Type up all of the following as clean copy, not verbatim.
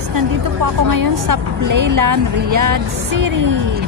guys, nandito po ako ngayon sa Playland, Riyadh City.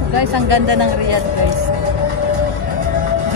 So guys, ang ganda ng Riyadh guys.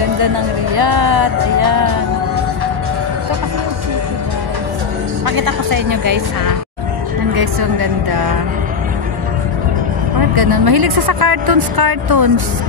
Ganda ng Riyadh. Ayan. Ito kasi yung city guys. Pakita ko sa inyo guys ha. Ayan guys, yung ganda. Bakit ganun? Mahilig sa cartoons,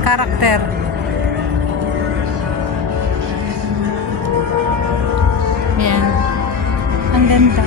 character. Ayan. Ang ganda.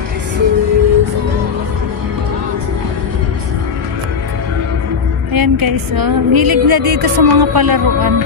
Ayan guys, oh. Hilig na dito sa mga palaruan.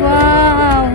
Wow!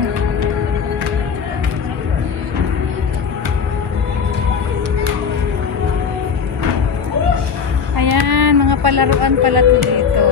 Ayan, mga palaruan pala to dito.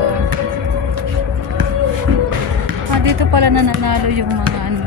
Dito pala nananalo yung mga ano,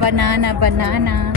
banana.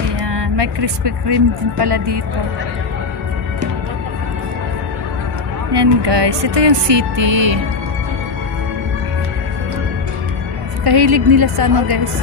Ayan, may Krispy Kreme din pala dito. Yan guys, ito yung city. Kahilig nila sa ano guys.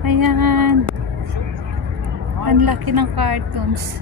Ayan. Ang laki ng cartoons.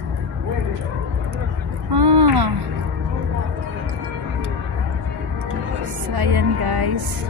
So ayan guys.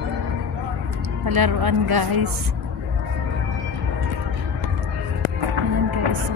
Palaruan guys. Ayan guys.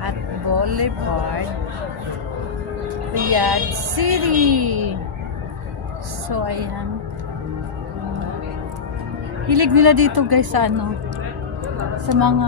At Boulevard, Riyadh City. So ayan, hilig nila dito guys sa ano, sa mga,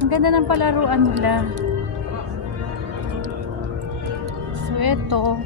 ang ganda ng palaruan nila. So ito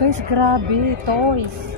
guys, grabe, toys.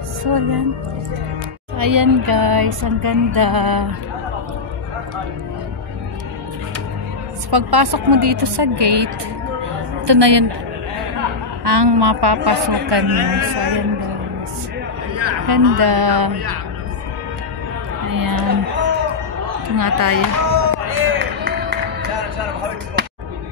So ayan. Ayan guys, ang ganda. So, pagpasok mo dito sa gate, ito na yun ang mapapasukan mo. So ayan guys, ganda. Ayan, ito nga tayo.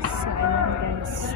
So ayan guys,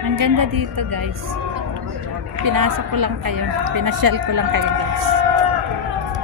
ang ganda dito guys. Pinasok ko lang kayo, pinasyal ko lang kayo guys.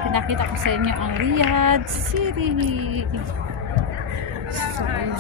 Pinakita ko sa inyo ang Riyadh City. So, ang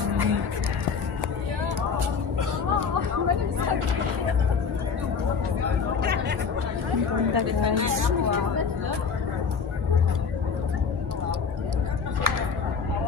ganda guys.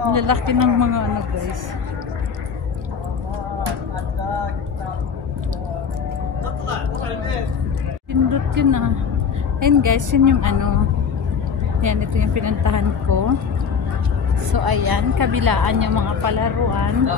Ang lalaki ng mga ano guys. Pindot yun ah. And guys, yun yung ano. Yan, ito yung pinuntahan ko. So, ayan. Kabilaan yung mga palaruan.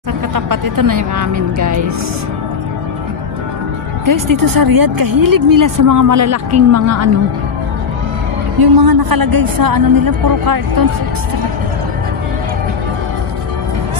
Sa katapat, ito na yung amin guys. Guys, dito sa Riyadh, kahilig nila sa mga malalaking mga ano. Yung mga nakalagay sa ano nila, puro cartons extra.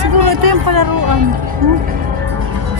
Siguro ito yung palaruan.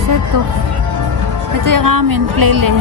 So ito yung amin, Playland.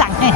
Tangin.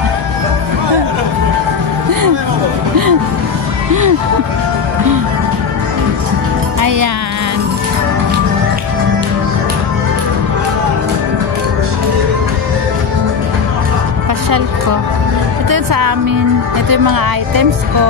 Ayan. Pasyal ko. Ito yung sa amin. Ito yung mga items ko.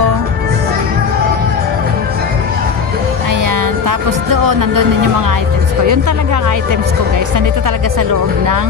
Ayan. Tapos doon, nandun din yung mga items ko. Yun talaga ang items ko guys. Nandito talaga sa loob ng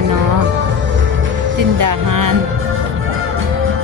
ano, tindahan.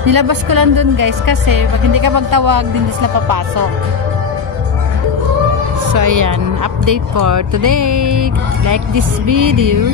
Nilabas ko lang doon guys kasi pag hindi ka magtawag, hindi sila papasok. So ayan, update for today. Like this video.